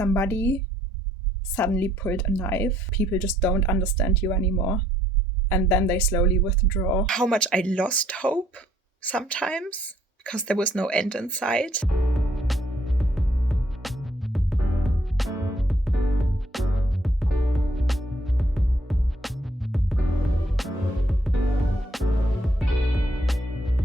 somebody suddenly pulled a knife. People just don't understand you anymore. And then they slowly withdraw. How much I lost hope sometimes because there was no end in sight.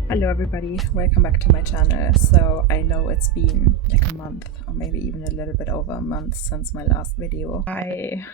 Hello everybody, welcome back to my channel. So I know it's been like a month or maybe even a little bit over a month since my last video. I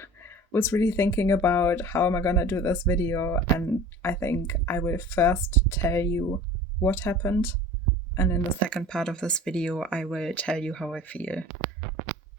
was really thinking about how am I gonna do this video, and I think I will first tell you what happened, and in the second part of this video I will tell you how I feel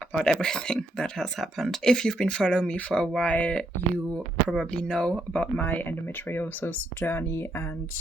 about everything that has happened. If you've been following me for a while, you probably know about my endometriosis journey and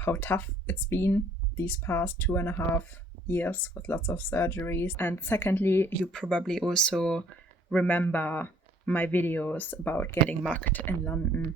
how tough it's been these past 2.5 years with lots of surgeries. And secondly, you probably also remember my videos about getting mugged in London.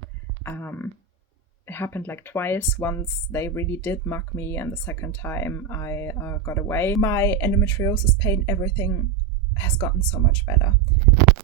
It happened like twice. Once they really did mug me, and the second time I got away. My endometriosis pain, everything has gotten so much better.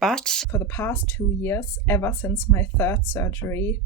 But for the past 2 years, ever since my third surgery,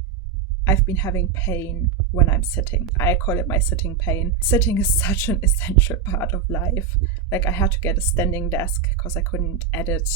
I've been having pain when I'm sitting. I call it my sitting pain. Sitting is such an essential part of life. Like, I had to get a standing desk because I couldn't edit,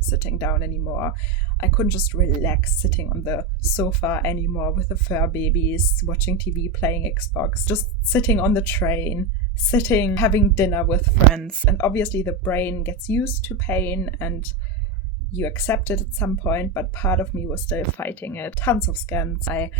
sitting down anymore. I couldn't just relax sitting on the sofa anymore with the fur babies, watching TV, playing Xbox, just sitting on the train, sitting, having dinner with friends. And obviously the brain gets used to pain and you accept it at some point, but part of me was still fighting it. Tons of scans. I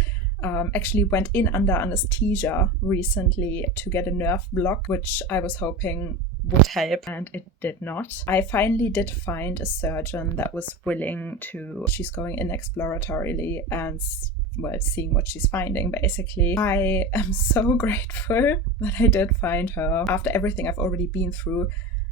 actually went in under anesthesia recently to get a nerve block, which I was hoping would help, and it did not. I finally did find a surgeon that was willing to, she's going in exploratorily and seeing what she's finding, basically. I am so grateful that I did find her after everything I've already been through.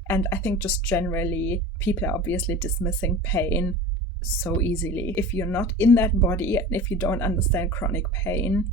And I think just generally, people are obviously dismissing pain so easily. If you're not in that body and if you don't understand chronic pain,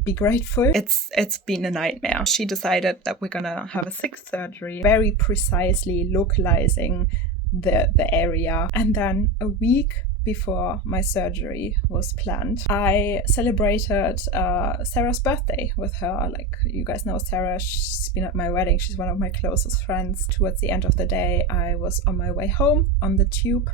be grateful. It's been a nightmare. She decided that we're gonna have a sixth surgery, very precisely localizing the area. And then a week before my surgery was planned, I celebrated Sarah's birthday with her. Like, you guys know Sarah, she's been at my wedding, she's one of my closest friends. Towards the end of the day, I was on my way home on the tube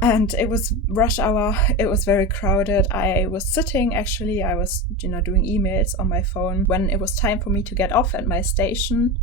and it was rush hour, it was very crowded. I was sitting, actually, I was doing emails on my phone. When it was time for me to get off at my station,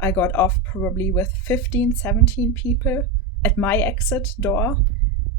I got off probably with 15-17 people at my exit door.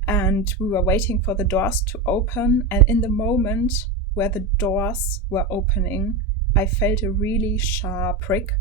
And we were waiting for the doors to open. And in the moment where the doors were opening, I felt a really sharp prick,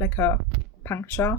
like a puncture,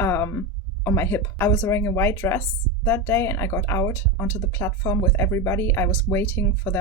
on my hip. I was wearing a white dress that day and I got out onto the platform with everybody. I was waiting for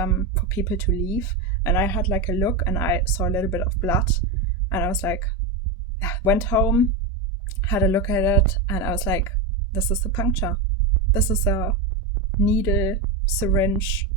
people to leave. And I had like a look and I saw a little bit of blood. And I was like, went home, had a look at it. And I was like, this is a puncture. This is a needle, syringe,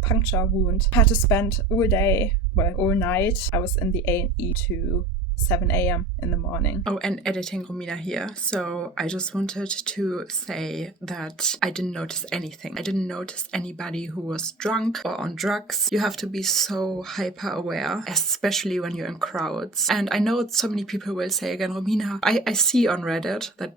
puncture wound. Had to spend all night. I was in the A&E to 7 a.m. in the morning. Oh, and editing Romina here. So I just wanted to say that I didn't notice anything. I didn't notice anybody who was drunk or on drugs. You have to be so hyper aware, especially when you're in crowds. And I know so many people will say again, Romina, I see on Reddit that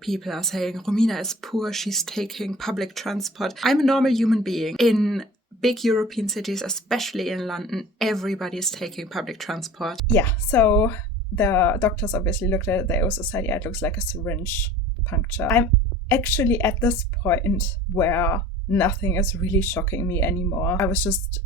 people are saying Romina is poor, she's taking public transport. I'm a normal human being. In big European cities, especially in London, everybody's taking public transport. Yeah, so the doctors obviously looked at it. They also said, yeah, it looks like a syringe puncture. I'm actually at this point where nothing is really shocking me anymore. I was just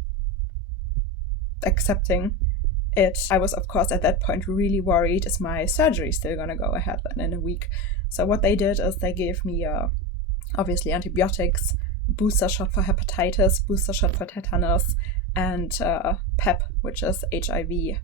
accepting it. I was, of course, at that point really worried, is my surgery still going to go ahead then in a week? So what they did is they gave me, obviously, antibiotics, booster shot for hepatitis, booster shot for tetanus, and PEP, which is HIV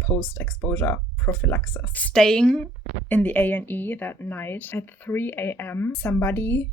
post-exposure prophylaxis. Staying in the A&E that night at 3 a.m., somebody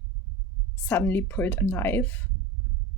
suddenly pulled a knife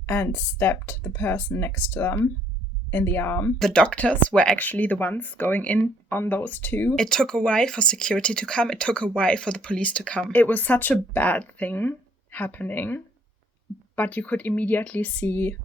and stabbed the person next to them in the arm. The doctors were actually the ones going in on those two. It took a while for security to come. It took a while for the police to come. It was such a bad thing happening, but you could immediately see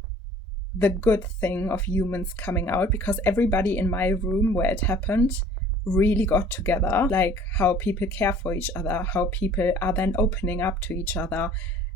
the good thing of humans coming out, because everybody in my room where it happened really got together, like how people care for each other, how people are then opening up to each other.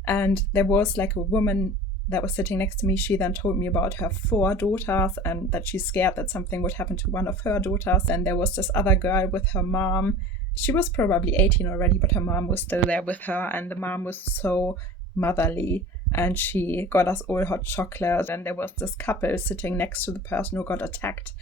And there was like a woman that was sitting next to me. She then told me about her 4 daughters and that she's scared that something would happen to one of her daughters. And there was this other girl with her mom. She was probably 18 already, but her mom was still there with her. And the mom was so motherly. And she got us all hot chocolate. And there was this couple sitting next to the person who got attacked.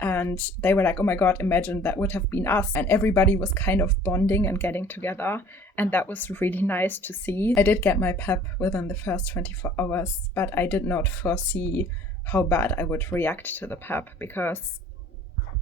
And they were like, oh my God, imagine that would have been us. And everybody was kind of bonding and getting together. And that was really nice to see. I did get my PEP within the first 24 hours, but I did not foresee how bad I would react to the PEP, because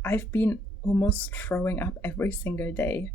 I've been almost throwing up every single day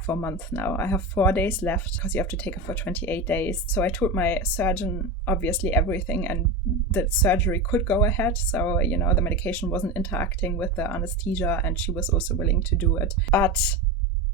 for months now. I have 4 days left because you have to take it for 28 days. So I told my surgeon obviously everything, and the surgery could go ahead. So, you know, the medication wasn't interacting with the anesthesia, and she was also willing to do it. But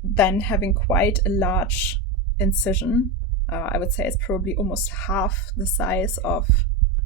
then having quite a large incision, I would say it's probably almost half the size of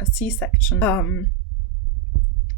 a C-section,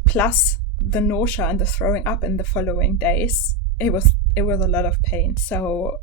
plus the nausea and the throwing up in the following days, it was a lot of pain. So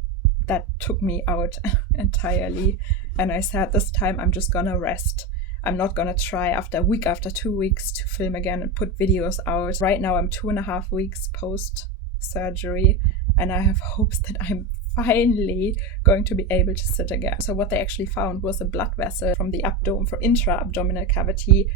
that took me out entirely. And I said, this time I'm just gonna rest. I'm not gonna try after 2 weeks to film again and put videos out. Right now I'm 2.5 weeks post surgery, and I have hopes that I'm finally going to be able to sit again. So what they actually found was a blood vessel from the from intra-abdominal cavity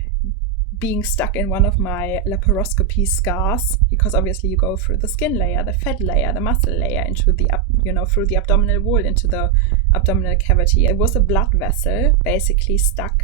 being stuck in one of my laparoscopy scars, because obviously you go through the skin layer, the fat layer, the muscle layer, into the through the abdominal wall into the abdominal cavity. It was a blood vessel basically stuck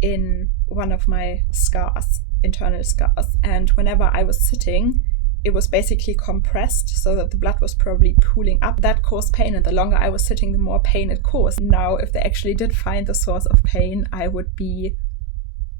in one of my scars, internal scars. And whenever I was sitting, it was basically compressed so that the blood was probably pooling up. That caused pain, and the longer I was sitting, the more pain it caused. Now, if they actually did find the source of pain, I would be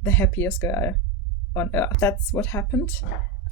the happiest girl on earth. That's what happened.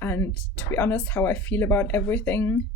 And to be honest, how I feel about everything,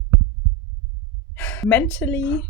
mentally,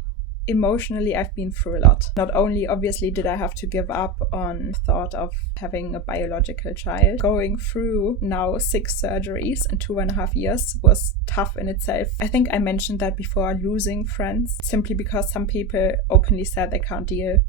emotionally, I've been through a lot. Not only obviously did I have to give up on thought of having a biological child, going through now 6 surgeries in 2.5 years was tough in itself. I think I mentioned that before, losing friends, simply because some people openly said they can't deal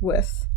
with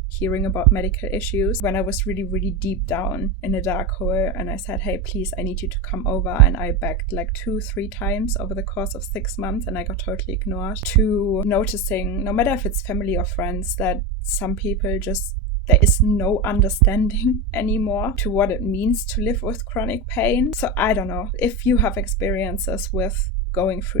hearing about medical issues. When I was really, really deep down in a dark hole, and I said, hey, please, I need you to come over, and I begged like 2-3 times over the course of 6 months, and I got totally ignored, to noticing, no matter if it's family or friends, that some people just, there is no understanding anymore to what it means to live with chronic pain. So I don't know if you have experiences with going through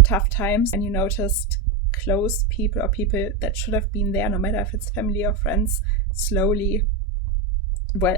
tough times and you noticed close people or people that should have been there, no matter if it's family or friends,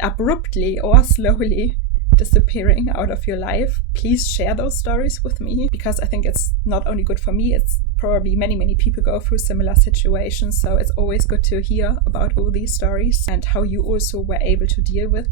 abruptly or slowly disappearing out of your life. Please share those stories with me, because I think it's not only good for me, it's probably many people go through similar situations. So it's always good to hear about all these stories and how you also were able to deal with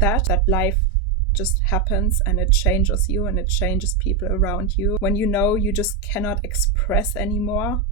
that life just happens and it changes you and it changes people around you. When you just cannot express anymore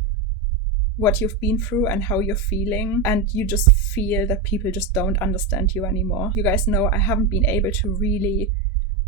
what you've been through and how you're feeling, and you just feel that people just don't understand you anymore. You guys know I haven't been able to really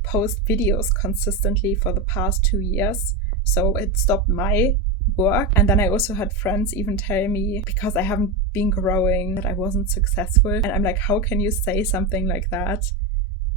post videos consistently for the past 2 years, so it stopped my work. And then I also had friends even tell me, because I haven't been growing, that I wasn't successful. And I'm like, how can you say something like that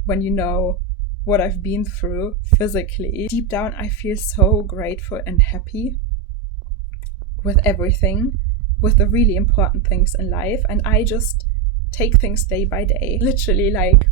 when you know what I've been through physically? Deep down, I feel so grateful and happy with everything, with the really important things in life. And I just take things day by day. Literally, like,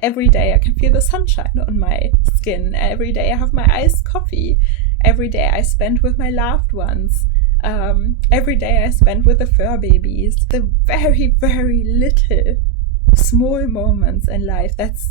every day I can feel the sunshine on my skin. Every day I have my iced coffee. Every day I spend with my loved ones. Every day I spend with the fur babies. The very, very little small moments in life. That's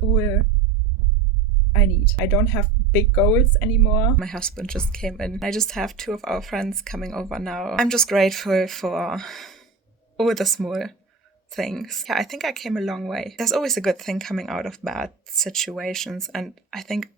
all I need. I don't have big goals anymore. My husband just came in. I just have 2 of our friends coming over now. I'm just grateful for all the small things. Yeah, I think I came a long way. There's always a good thing coming out of bad situations, and I think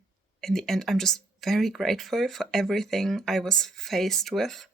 in the end I'm just very grateful for everything I was faced with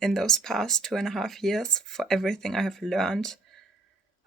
in those past 2.5 years, for everything I have learned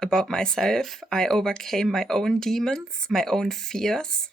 about myself. I overcame my own demons, my own fears.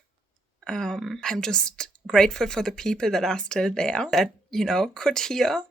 I'm just grateful for the people that are still there, that, could hear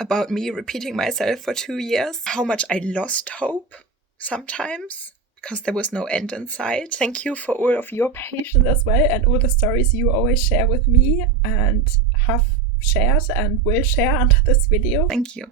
about me repeating myself for 2 years, how much I lost hope sometimes because there was no end in sight. Thank you for all of your patience as well, and all the stories you always share with me and have shared and will share under this video. Thank you.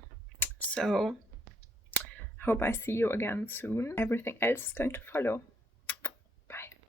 So, hope I see you again soon. Everything else is going to follow.